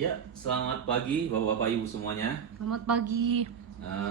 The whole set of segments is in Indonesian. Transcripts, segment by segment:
Ya, selamat pagi Bapak-Bapak Ibu semuanya. Selamat pagi.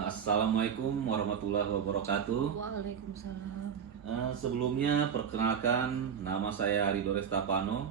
Assalamualaikum warahmatullahi wabarakatuh. Waalaikumsalam. Sebelumnya perkenalkan nama saya Ridho Restapano.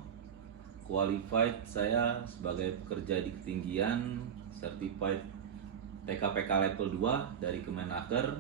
Qualified saya sebagai pekerja di ketinggian, Certified TKPK level 2 dari Kemenaker.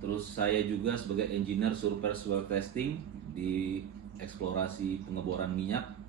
Terus saya juga sebagai engineer surface well testing di eksplorasi pengeboran minyak.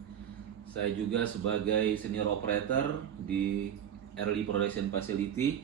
Saya juga sebagai senior operator di Early Production Facility.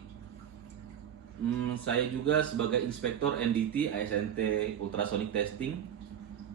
Saya juga sebagai inspektor NDT ASNT Ultrasonic Testing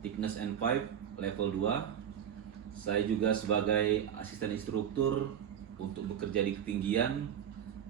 Thickness and Pipe level 2. Saya juga sebagai asisten instruktur untuk bekerja di ketinggian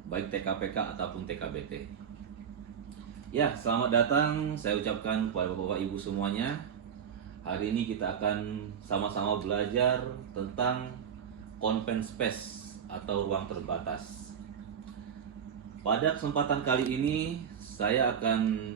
baik TKPK ataupun TKBT. Ya, selamat datang saya ucapkan kepada Bapak Ibu semuanya. Hari ini kita akan sama-sama belajar tentang confined space atau ruang terbatas. Pada kesempatan kali ini saya akan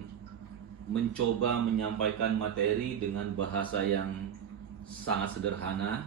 mencoba menyampaikan materi dengan bahasa yang sangat sederhana.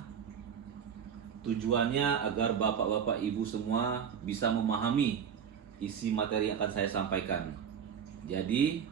Tujuannya agar Bapak-bapak Ibu semua bisa memahami isi materi yang akan saya sampaikan. Jadi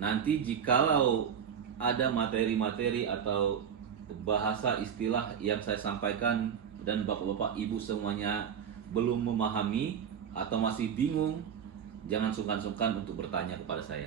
nanti jikalau ada materi-materi atau bahasa istilah yang saya sampaikan dan Bapak-bapak Ibu semuanya belum memahami atau masih bingung, jangan sungkan-sungkan untuk bertanya kepada saya.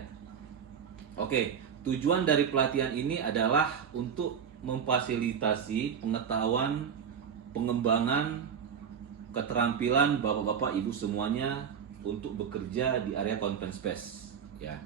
Oke, tujuan dari pelatihan ini adalah untuk memfasilitasi pengetahuan, pengembangan, keterampilan Bapak-bapak Ibu semuanya untuk bekerja di area confined space, ya.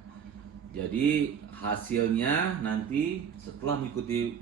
Jadi hasilnya nanti setelah mengikuti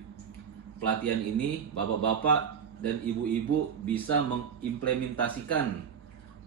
pelatihan ini, Bapak-bapak dan Ibu-ibu bisa mengimplementasikan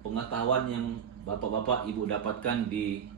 pengetahuan yang Bapak-bapak Ibu dapatkan di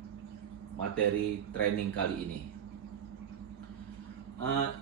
materi training kali ini.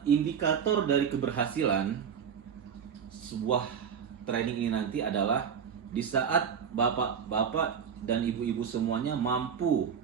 Indikator dari keberhasilan sebuah training ini nanti adalah di saat Bapak-bapak dan Ibu-ibu semuanya mampu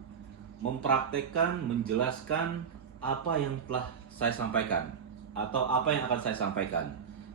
mempraktekkan, menjelaskan apa yang telah saya sampaikan atau apa yang akan saya sampaikan,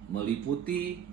meliputi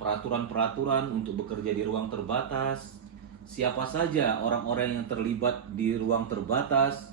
peraturan-peraturan untuk bekerja di ruang terbatas, siapa saja orang-orang yang terlibat di ruang terbatas,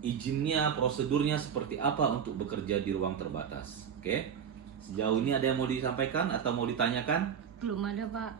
izinnya, prosedurnya seperti apa untuk bekerja di ruang terbatas. Oke, sejauh ini ada yang mau disampaikan atau mau ditanyakan? Belum ada, Pak.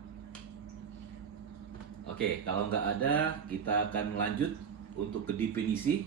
Oke, kalau nggak ada, kita akan lanjut untuk ke definisi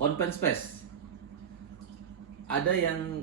confined space. Ada yang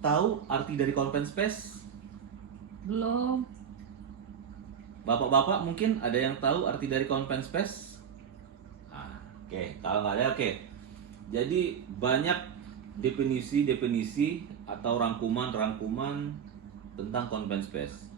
tahu arti dari confined space? Belum. Bapak-bapak mungkin ada yang tahu arti dari confined space? Oke, kalau nggak ada, oke. Jadi banyak definisi-definisi atau rangkuman-rangkuman tentang confined space.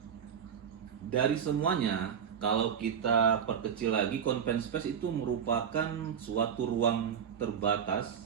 Dari semuanya, kalau kita perkecil lagi, confined space itu merupakan suatu ruang terbatas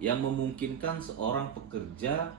yang memungkinkan seorang pekerja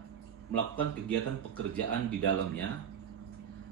melakukan kegiatan pekerjaan di dalamnya,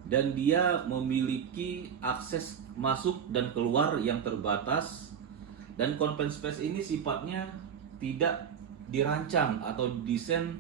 dan dia memiliki akses masuk dan keluar yang terbatas. Dan confined space ini sifatnya tidak dirancang atau desain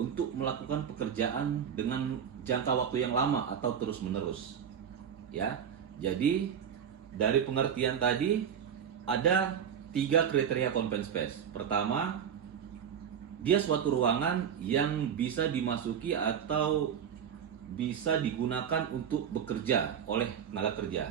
untuk melakukan pekerjaan dengan jangka waktu yang lama atau terus-menerus. Ya, jadi dari pengertian tadi ada 3 kriteria confined space. Pertama, dia suatu ruangan yang bisa dimasuki atau bisa digunakan untuk bekerja oleh tenaga kerja.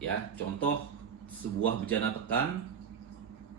Ya, contoh sebuah bejana tekan,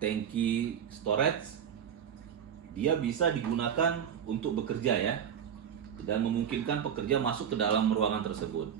tangki storage, dia bisa digunakan untuk bekerja ya, dan memungkinkan pekerja masuk ke dalam ruangan tersebut.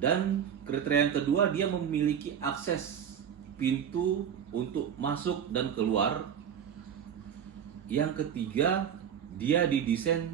Dan kriteria yang kedua, dia memiliki akses pintu untuk masuk dan keluar. Yang ketiga, dia didesain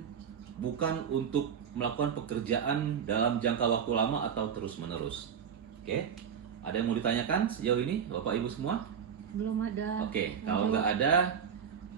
bukan untuk melakukan pekerjaan dalam jangka waktu lama atau terus-menerus. Oke, ada yang mau ditanyakan sejauh ini, Bapak Ibu semua? Belum ada. Oke, kalau nggak ada,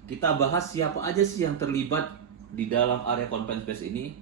kita bahas siapa aja sih yang terlibat di dalam area confined space ini.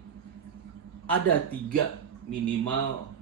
Ada 3 minimal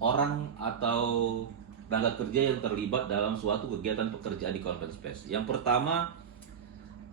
orang atau tenaga kerja yang terlibat dalam suatu kegiatan pekerjaan di confined space. Yang pertama,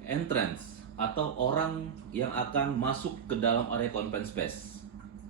entrance atau orang yang akan masuk ke dalam area confined space.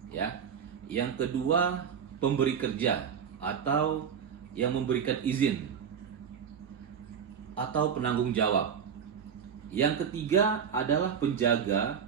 Ya. Yang kedua, pemberi kerja atau yang memberikan izin atau penanggung jawab. Yang ketiga adalah penjaga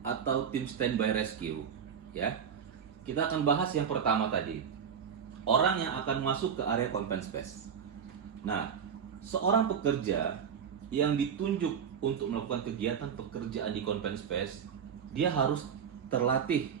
atau tim standby rescue. Ya. Kita akan bahas yang pertama tadi. Orang yang akan masuk ke area confined space. Nah, seorang pekerja yang ditunjuk untuk melakukan kegiatan pekerjaan di confined space, dia harus terlatih,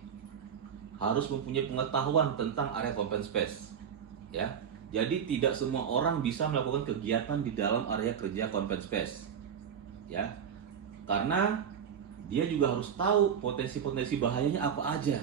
harus mempunyai pengetahuan tentang area confined space. Ya. Jadi tidak semua orang bisa melakukan kegiatan di dalam area kerja confined space. Ya. Karena dia juga harus tahu potensi-potensi bahayanya apa aja.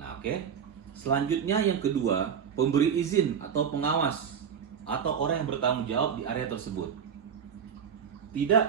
Nah, oke. Selanjutnya yang kedua, pemberi izin atau pengawas atau orang yang bertanggung jawab di area tersebut. Tidak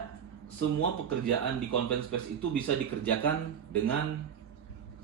semua pekerjaan di confined space itu bisa dikerjakan dengan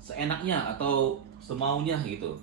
seenaknya atau semaunya gitu.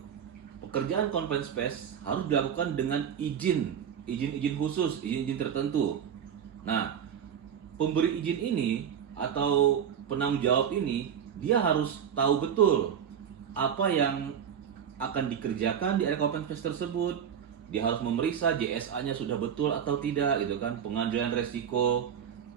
Pekerjaan confined space harus dilakukan dengan izin khusus, izin tertentu. Nah, pemberi izin ini atau penanggung jawab ini, dia harus tahu betul apa yang akan dikerjakan di area confined space tersebut. Dia harus memeriksa JSA-nya sudah betul atau tidak gitu kan, pengambilan resiko,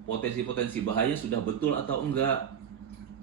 potensi-potensi bahaya sudah betul atau enggak.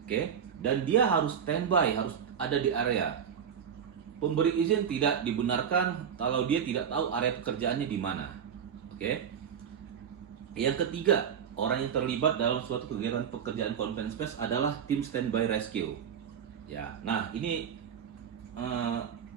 Oke, dan dia harus standby, harus ada di area. Pemberi izin tidak dibenarkan kalau dia tidak tahu area pekerjaannya di mana. Oke. Yang ketiga, orang yang terlibat dalam suatu kegiatan pekerjaan confined space adalah tim standby rescue. Ya, nah ini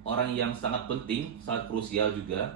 orang yang sangat penting, sangat krusial juga.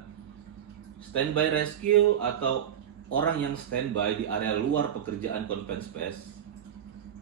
Standby rescue atau orang yang standby di area luar pekerjaan confined space,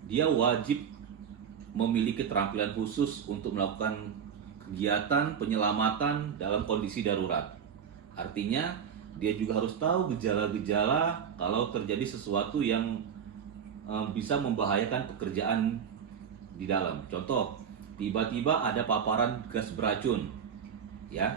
dia wajib memiliki keterampilan khusus untuk melakukan kegiatan penyelamatan dalam kondisi darurat. Artinya, dia juga harus tahu gejala-gejala kalau terjadi sesuatu yang bisa membahayakan pekerjaan di dalam. Contoh, tiba-tiba ada paparan gas beracun, ya.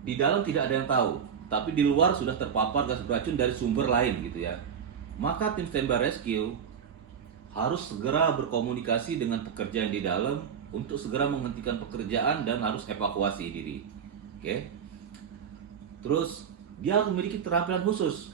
Di dalam tidak ada yang tahu, tapi di luar sudah terpapar gas beracun dari sumber lain gitu ya. Maka tim standby rescue harus segera berkomunikasi dengan pekerja yang di dalam untuk segera menghentikan pekerjaan dan harus evakuasi diri. Oke. Terus dia harus memiliki keterampilan khusus.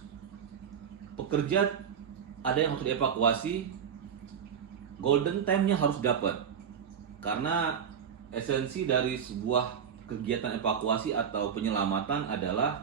Pekerja ada yang harus dievakuasi, golden time-nya harus dapat. Karena esensi dari sebuah kegiatan evakuasi atau penyelamatan adalah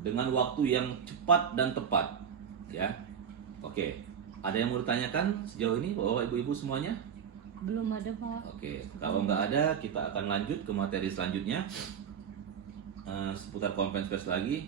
dengan waktu yang cepat dan tepat, ya. Oke. Ada yang mau ditanyakan sejauh ini, Bapak Ibu-ibu semuanya? Belum ada, Pak. Oke, kalau nggak ada, kita akan lanjut ke materi selanjutnya seputar confined space lagi.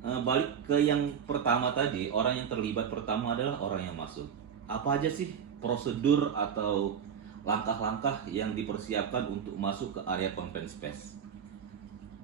Balik ke yang pertama tadi, orang yang terlibat pertama adalah orang yang masuk. Apa aja sih prosedur atau langkah-langkah yang dipersiapkan untuk masuk ke area confined space?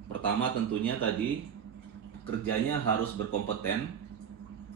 Pertama tentunya tadi, pekerjanya harus berkompeten.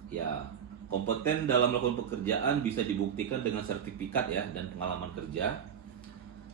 Ya, kompeten dalam melakukan pekerjaan bisa dibuktikan dengan sertifikat ya dan pengalaman kerja.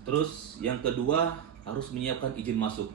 Terus yang kedua harus menyiapkan izin masuk.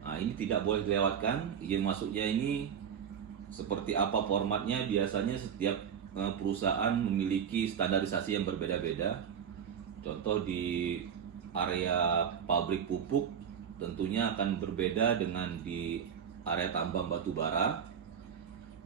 Nah, ini tidak boleh dilewatkan. Izin masuknya ini seperti apa formatnya? Biasanya setiap perusahaan memiliki standarisasi yang berbeda-beda. Contoh di area pabrik pupuk tentunya akan berbeda dengan di area tambang batu bara.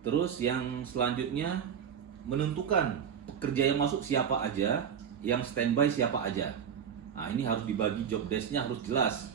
Terus yang selanjutnya menentukan pekerja yang masuk siapa aja, yang standby siapa aja. Nah, ini harus dibagi job desk-nya harus jelas.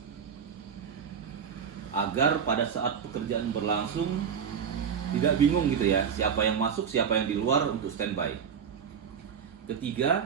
Agar pada saat pekerjaan berlangsung tidak bingung gitu ya, siapa yang masuk, siapa yang di luar untuk standby. Ketiga,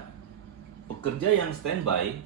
pekerja yang standby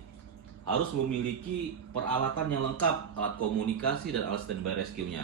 harus memiliki peralatan yang lengkap, alat komunikasi dan alat standby rescue-nya.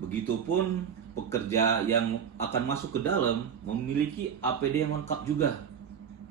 Begitupun pekerja yang akan masuk ke dalam memiliki APD yang lengkap juga.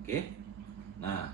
Oke. Nah,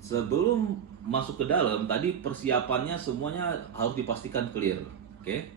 sebelum masuk ke dalam tadi persiapannya semuanya harus dipastikan clear. Oke.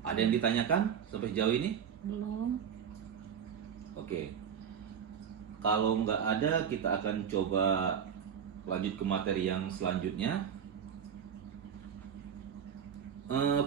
Ada yang ditanyakan sampai sejauh ini? Belum. Oke. Kalau nggak ada, kita akan coba lanjut ke materi yang selanjutnya.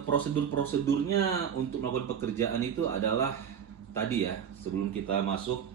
Prosedur-prosedurnya untuk melakukan pekerjaan itu adalah tadi ya, sebelum kita masuk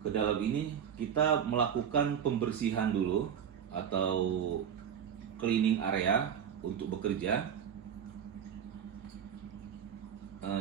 ke dalam ini, kita melakukan pembersihan dulu atau cleaning area untuk bekerja.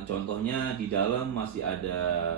Contohnya di dalam masih ada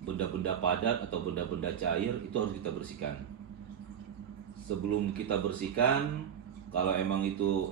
benda-benda padat atau benda-benda cair, itu harus kita bersihkan. Sebelum kita bersihkan, kalau emang itu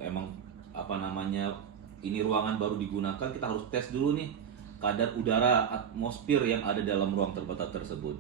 ini ruangan baru digunakan, kita harus tes dulu nih kadar udara atmosfer yang ada dalam ruang terbatas tersebut.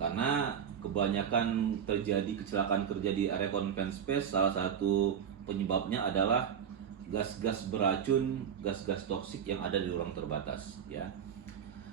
Karena kebanyakan terjadi kecelakaan kerja di area confined space, salah satu penyebabnya adalah gas-gas beracun, gas-gas toksik yang ada di ruang terbatas, ya.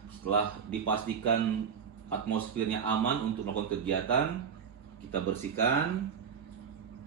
Setelah dipastikan atmosfernya aman untuk melakukan kegiatan, kita bersihkan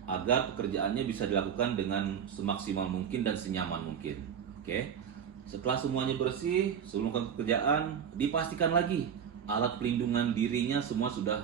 agar pekerjaannya bisa dilakukan dengan semaksimal mungkin dan senyaman mungkin. Oke. Setelah semuanya bersih, sebelum melakukan pekerjaan, dipastikan lagi alat pelindungan dirinya semua sudah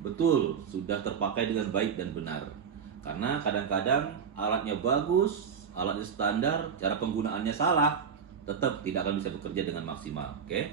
betul, sudah terpakai dengan baik dan benar. Karena kadang-kadang alatnya bagus, alatnya standar, cara penggunaannya salah, tetap tidak akan bisa bekerja dengan maksimal. Oke.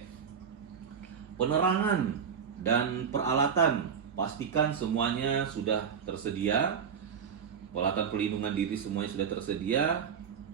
Penerangan dan peralatan, pastikan semuanya sudah tersedia. Peralatan pelindungan diri semuanya sudah tersedia.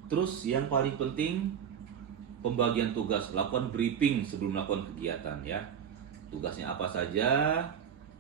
Terus yang paling penting, pembagian tugas, lakukan briefing sebelum melakukan kegiatan, ya. Tugasnya apa saja,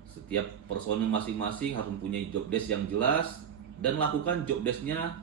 setiap personil masing-masing harus mempunyai job desk yang jelas dan lakukan job desk-nya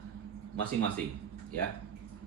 masing-masing, ya.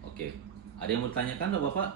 Oke. Ada yang mau ditanyakan Bapak?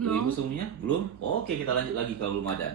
Belum. Ibu semuanya? Belum? Oke, kita lanjut lagi kalau belum ada.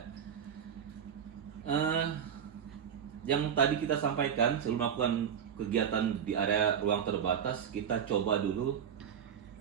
Yang tadi kita sampaikan sebelum melakukan kegiatan di area ruang terbatas, kita coba dulu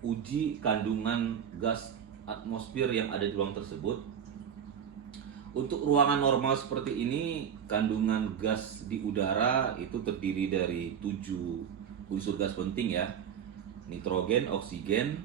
uji kandungan gas atmosfer yang ada di ruang tersebut. Untuk ruangan normal seperti ini, kandungan gas di udara itu terdiri dari 7 unsur gas penting, ya. Nitrogen, oksigen,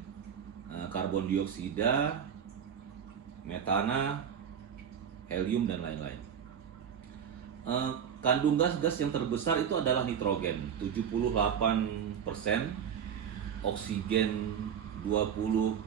karbon dioksida, metana, helium, dan lain-lain. Kandung gas-gas yang terbesar itu adalah nitrogen 78%, oksigen 21%,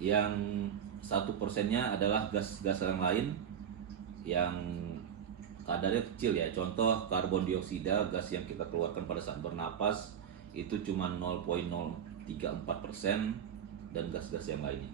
yang 1%-nya adalah gas-gas yang lain yang kadarnya kecil, ya. Contoh karbon dioksida, gas yang kita keluarkan pada saat bernapas itu cuma 0,034%, dan gas-gas yang lainnya.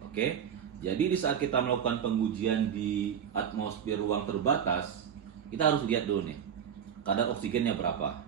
Oke. Jadi di saat kita melakukan pengujian di atmosfer ruang terbatas, kita harus lihat dulu nih kadar oksigennya berapa.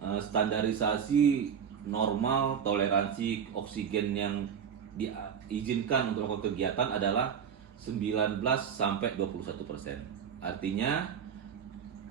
Standarisasi normal toleransi oksigen yang diizinkan untuk melakukan kegiatan adalah 19 sampai 21%. Artinya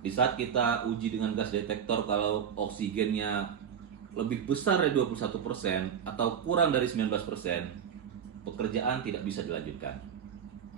di saat kita uji dengan gas detektor, kalau oksigennya lebih besar dari 21% atau kurang dari 19%, pekerjaan tidak bisa dilanjutkan.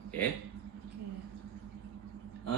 Oke.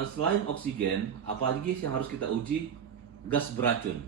Selain oksigen, apa lagi yang harus kita uji? Gas beracun,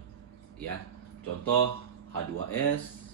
ya. Contoh H2S,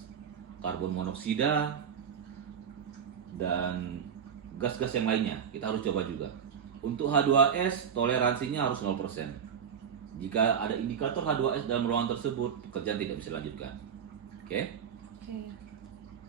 karbon monoksida, dan gas-gas yang lainnya kita harus coba juga. Untuk H2S toleransinya harus 0%. Jika ada indikator H2S dalam ruangan tersebut, pekerjaan tidak bisa dilanjutkan. Oke.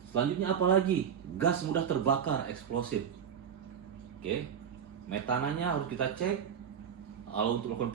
Selanjutnya apa lagi? Gas mudah terbakar, eksplosif. Oke. Metananya harus kita cek. Kalau untuk melakukan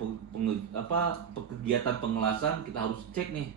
kegiatan pengelasan, kita harus cek nih,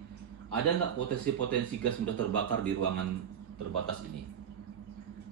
ada nggak potensi-potensi gas mudah terbakar di ruangan terbatas ini.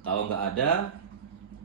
Kalau nggak ada,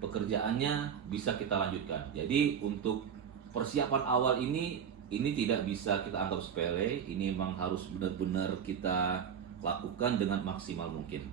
pekerjaannya bisa kita lanjutkan. Jadi untuk persiapan awal ini tidak bisa kita anggap sepele. Ini memang harus benar-benar kita lakukan dengan maksimal mungkin.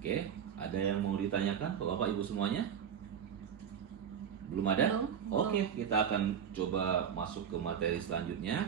Oke, ada yang mau ditanyakan Bapak Ibu semuanya? Belum ada? Belum. Oke, kita akan coba masuk ke materi selanjutnya.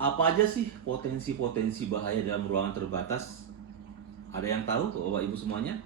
Apa aja sih potensi-potensi bahaya dalam ruangan terbatas? Ada yang tahu Bapak Ibu semuanya?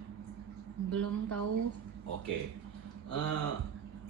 Belum tahu. Oke.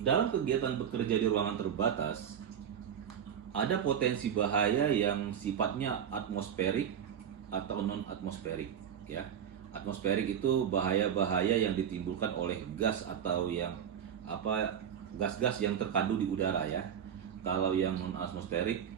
Dalam kegiatan bekerja di ruangan terbatas, ada potensi bahaya yang sifatnya atmosferik atau non atmosferik, ya. Atmosferik itu bahaya-bahaya yang ditimbulkan oleh gas atau yang gas-gas yang terkandung di udara, ya. Kalau yang non atmosferik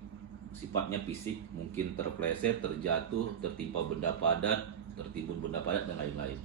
sifatnya fisik, mungkin terpleset, terjatuh, tertimpa benda padat, tertimbun benda padat dan lain-lain.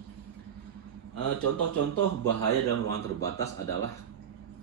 Contoh-contoh bahaya dalam ruangan terbatas adalah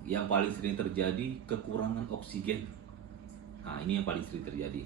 yang paling sering terjadi kekurangan oksigen. Nah, ini yang paling sering terjadi.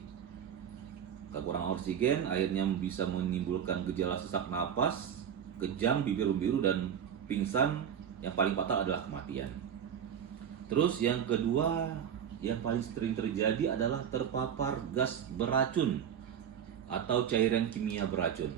Kekurangan oksigen akhirnya bisa menimbulkan gejala sesak napas, kejang, bibir membiru, dan pingsan. Yang paling fatal adalah kematian. Terus yang kedua yang paling sering terjadi adalah terpapar gas beracun atau cairan kimia beracun.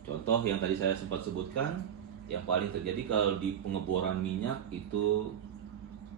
Contoh yang tadi saya sempat sebutkan, yang paling terjadi kalau di pengeboran minyak itu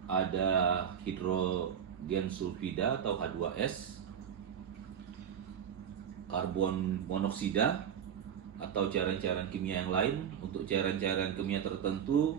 ada hidrogen sulfida atau H2S, karbon monoksida, atau cairan-cairan kimia yang lain. Untuk cairan-cairan kimia tertentu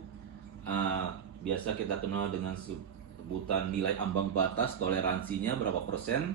biasa kita kenal dengan sebutan nilai ambang batas toleransinya berapa persen.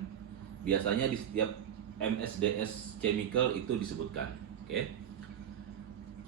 Biasanya di setiap MSDS chemical itu disebutkan. Oke.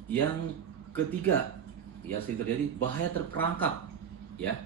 Yang ketiga yang sering terjadi bahaya terperangkap, ya.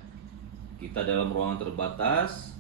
Kita dalam ruangan terbatas,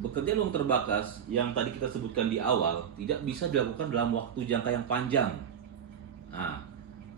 bekerja dalam terbatas yang tadi kita sebutkan di awal tidak bisa dilakukan dalam waktu jangka yang panjang. Nah,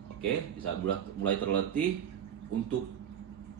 oke, bisa mulai terletih untuk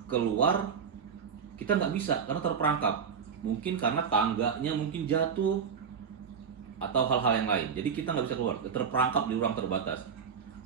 keluar kita nggak bisa karena terperangkap. Mungkin karena tangganya mungkin jatuh atau hal-hal yang lain. Jadi kita nggak bisa keluar, terperangkap di ruang terbatas.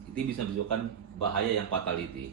Itu bisa menunjukkan bahaya yang fatality.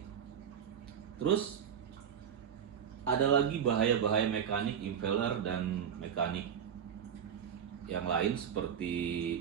Terus ada lagi bahaya-bahaya mekanik, impeller, dan mekanik yang lain seperti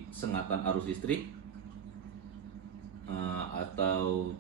sengatan arus listrik atau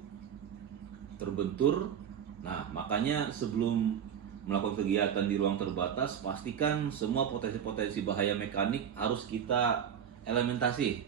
terbentur. Nah, makanya sebelum melakukan kegiatan di ruang terbatas, pastikan semua potensi-potensi bahaya mekanik harus kita elementasi.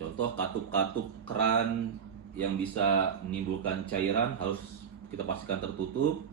Contoh katup-katup keran yang bisa menimbulkan cairan harus kita pastikan tertutup.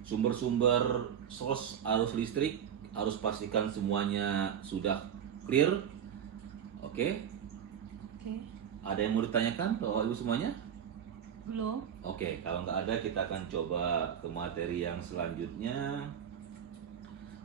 Sumber-sumber source arus listrik harus pastikan semuanya sudah clear. Oke. Oke. Ada yang mau ditanyakan Bapak Ibu semuanya? Belum. Oke, kalau nggak ada kita akan coba ke materi yang selanjutnya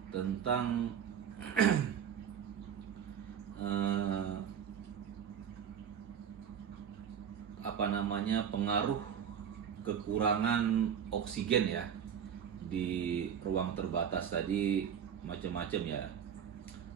tentang pengaruh kekurangan oksigen ya di ruang terbatas tadi macam-macam ya.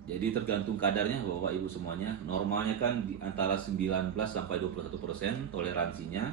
Jadi tergantung kadarnya Bapak Ibu semuanya. Normalnya kan di antara 19 sampai 21% toleransinya.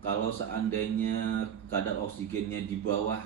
Kalau seandainya kadar oksigennya di bawah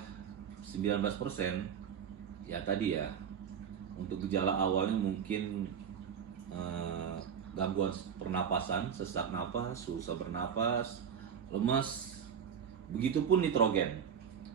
19%, ya tadi ya, untuk gejala awalnya mungkin gangguan pernapasan, sesak napas, susah bernapas, lemas. Begitupun nitrogen.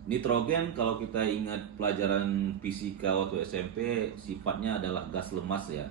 Nitrogen kalau kita ingat pelajaran fisika waktu SMP, sifatnya adalah gas lemas ya.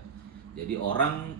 Jadi orang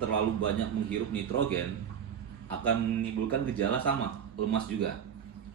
terlalu banyak menghirup nitrogen akan menimbulkan gejala sama, lemas juga.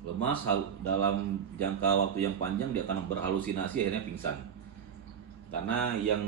Lemas dalam jangka waktu yang panjang dia akan berhalusinasi akhirnya pingsan. Karena yang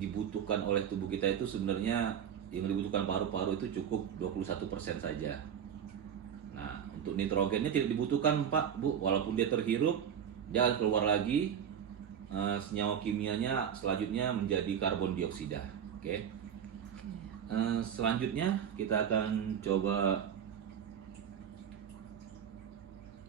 dibutuhkan oleh tubuh kita itu sebenarnya yang dibutuhkan paru-paru itu cukup 21% saja. Nah, untuk nitrogennya tidak dibutuhkan Pak, Bu, walaupun dia terhirup, dia akan keluar lagi. Senyawa kimianya selanjutnya menjadi karbon dioksida. Oke. Selanjutnya kita akan coba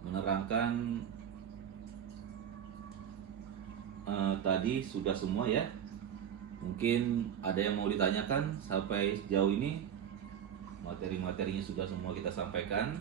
menerangkan tadi sudah semua ya. Mungkin ada yang mau ditanyakan sampai sejauh ini. Materi-materinya sudah semua kita sampaikan.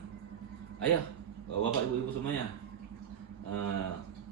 Ayo, Bapak Ibu-Ibu semuanya,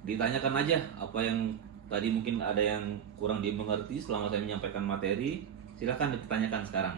ditanyakan aja apa yang tadi mungkin ada yang kurang dimengerti selama saya menyampaikan materi. Silakan ditanyakan sekarang.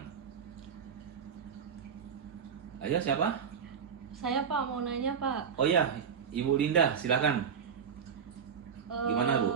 Ayo, siapa? Saya Pak mau nanya Pak. Oh ya, Ibu Linda, silakan. Gimana, Bu?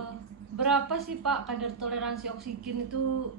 Berapa sih Pak kadar toleransi oksigen itu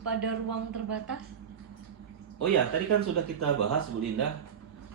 pada ruang terbatas? Oh ya, tadi kan sudah kita bahas Bu Linda.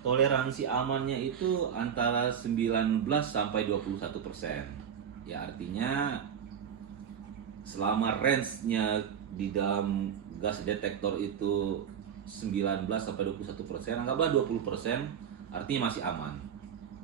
Toleransi amannya itu antara 19 sampai 21%. Ya artinya selama range-nya di dalam gas detektor itu 19 sampai 21%, anggaplah 20%, artinya masih aman.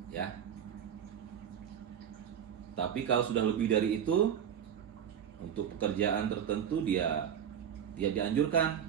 Ya. Tapi kalau sudah lebih dari itu, Untuk pekerjaan tertentu dia dianjurkan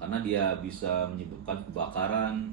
karena dia bisa menyebabkan kebakaran,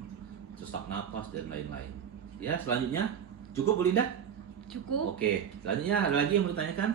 sesak napas dan lain-lain. Ya, selanjutnya cukup Bu Linda? Cukup. Oke, selanjutnya ada lagi yang mau ditanyakan?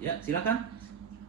Ya, silakan.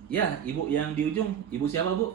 Ya, Ibu yang di ujung, Ibu siapa Bu?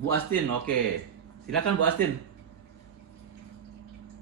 Bu Astin, oke. Silakan Bu Astin.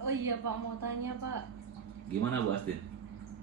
Oh iya Pak, mau tanya Pak, Gimana Bu Astin?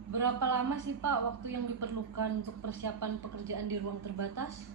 berapa lama sih Pak waktu yang diperlukan untuk persiapan pekerjaan di ruang terbatas?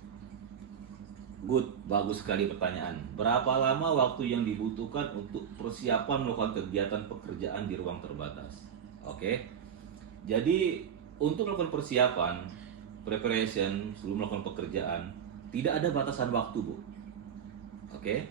Good, bagus sekali pertanyaan. Berapa lama waktu yang dibutuhkan untuk persiapan melakukan kegiatan pekerjaan di ruang terbatas? Oke. Jadi, untuk melakukan persiapan, preparation sebelum melakukan pekerjaan, tidak ada batasan waktu, Bu. Oke.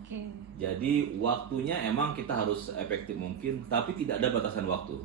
Oke. Jadi, waktunya emang kita harus efektif mungkin, tapi tidak ada batasan waktu.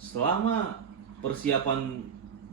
Selama persiapan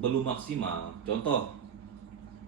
belum maksimal, contoh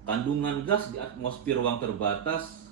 kandungan gas di atmosfer ruang terbatas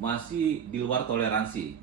masih di luar toleransi.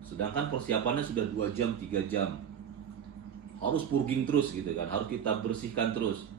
Sedangkan persiapannya sudah 2 jam, 3 jam. Harus purging terus gitu kan, harus kita bersihkan terus.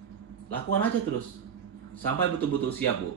Lakukan aja terus sampai betul-betul siap, Bu.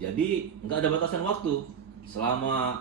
Jadi nggak ada batasan waktu. Selama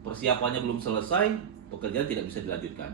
persiapannya belum selesai, pekerjaan tidak bisa dilanjutkan.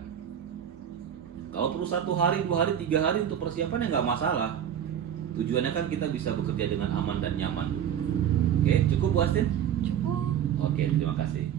Kalau perlu 1 hari, 2 hari, 3 hari untuk persiapan ya nggak masalah. Tujuannya kan kita bisa bekerja dengan aman dan nyaman. Oke, cukup Bu Astin? Cukup. Oke, terima kasih.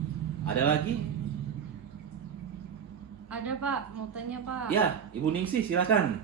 Ada lagi? Ada Pak, mau tanya Pak. Ya, Ibu Ningsih silakan.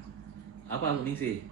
Apa Bu Ningsih?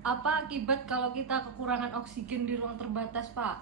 Apa akibat kalau kita kekurangan oksigen di ruang terbatas Pak?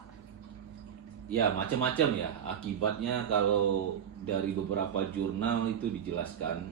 Ya, macam-macam ya. Akibatnya kalau dari beberapa jurnal itu dijelaskan.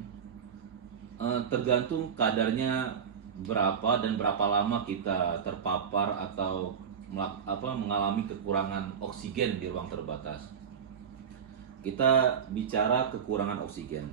Tergantung kadarnya berapa dan berapa lama kita terpapar atau mengalami kekurangan oksigen di ruang terbatas. Kita bicara kekurangan oksigen.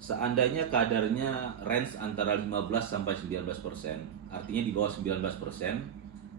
Seandainya kadarnya range antara 15 sampai 19%, artinya di bawah 19%,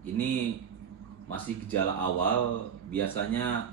ini masih gejala awal. Biasanya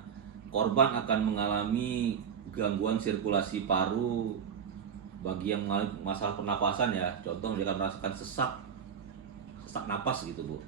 korban akan mengalami gangguan sirkulasi paru. Bagi yang mengalami masalah pernapasan ya, contoh mereka merasakan sesak napas gitu Bu.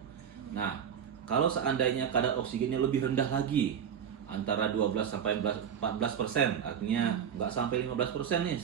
Nah, kalau seandainya kadar oksigennya lebih rendah lagi, antara 12 sampai 14%, artinya nggak sampai 15% nih.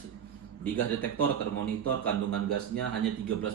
Di gas detektor termonitor kandungan gasnya hanya 13%.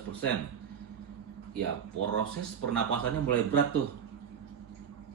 Ya, proses pernapasannya mulai berat tuh.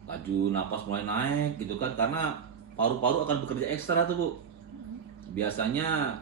Laju napas mulai naik gitu kan, karena paru-paru akan bekerja ekstra tuh Bu. Biasanya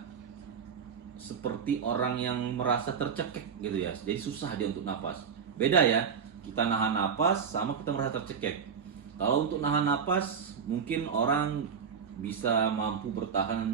seperti orang yang merasa tercekek gitu ya, jadi susah dia untuk napas. Beda ya, kita nahan napas sama kita merasa tercekek. Kalau untuk nahan napas mungkin orang bisa mampu bertahan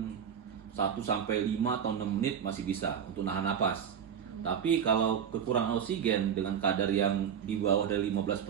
1 sampai 5 atau 6 menit masih bisa untuk nahan napas. Tapi kalau kekurangan oksigen dengan kadar yang di bawah dari 15%,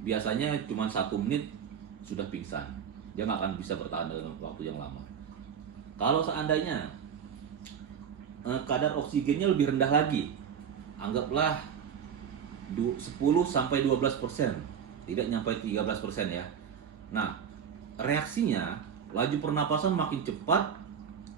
biasanya cuma 1 menit sudah pingsan. Dia nggak akan bisa bertahan dalam waktu yang lama. Kalau seandainya kadar oksigennya lebih rendah lagi, anggaplah 10 sampai 12%, tidak nyampe 13% ya. Nah, reaksinya laju pernapasan makin cepat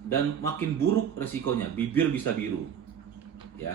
dan makin buruk resikonya, bibir bisa biru. Ya.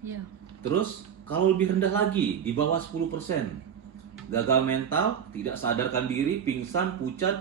Iya. Terus kalau lebih rendah lagi, di bawah 10%, gagal mental, tidak sadarkan diri, pingsan, pucat,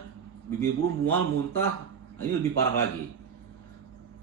bibir biru, mual, muntah. Nah, ini lebih parah lagi.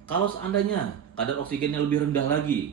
Kalau seandainya kadar oksigennya lebih rendah lagi,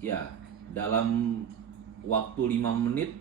ya dalam waktu 5 menit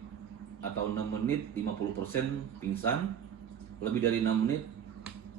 atau 6 menit 50% pingsan, lebih dari 6 menit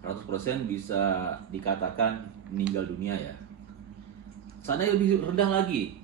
100% bisa dikatakan meninggal dunia ya. Seandainya lebih rendah lagi,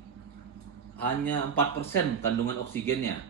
hanya 4% kandungan oksigennya,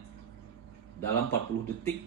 dalam 40 detik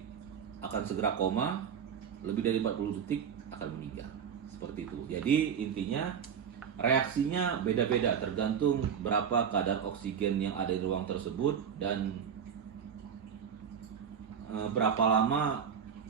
akan segera koma, lebih dari 40 detik akan meninggal. Seperti itu. Jadi intinya reaksinya beda-beda tergantung berapa kadar oksigen yang ada di ruang tersebut dan berapa lama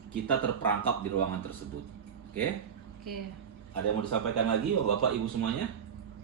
kita terperangkap di ruangan tersebut. Oke? Oke. Ada yang mau disampaikan lagi Bapak Ibu semuanya?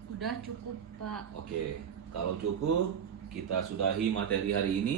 Udah cukup Pak. Oke. Kalau cukup, kita sudahi materi hari ini.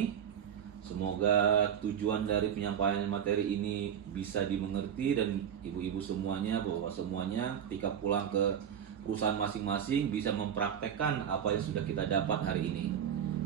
Semoga tujuan dari penyampaian materi ini bisa dimengerti dan ibu-ibu semuanya, bapak semuanya ketika pulang ke perusahaan masing-masing bisa mempraktekkan apa yang sudah kita dapat hari ini.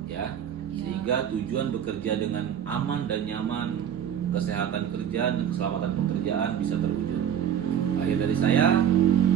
Ya. sehingga tujuan bekerja dengan aman dan nyaman, kesehatan kerja dan keselamatan pekerjaan bisa terwujud. Akhir dari saya,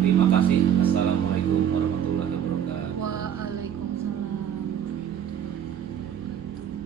terima kasih. Assalamualaikum warahmatullahi wabarakatuh.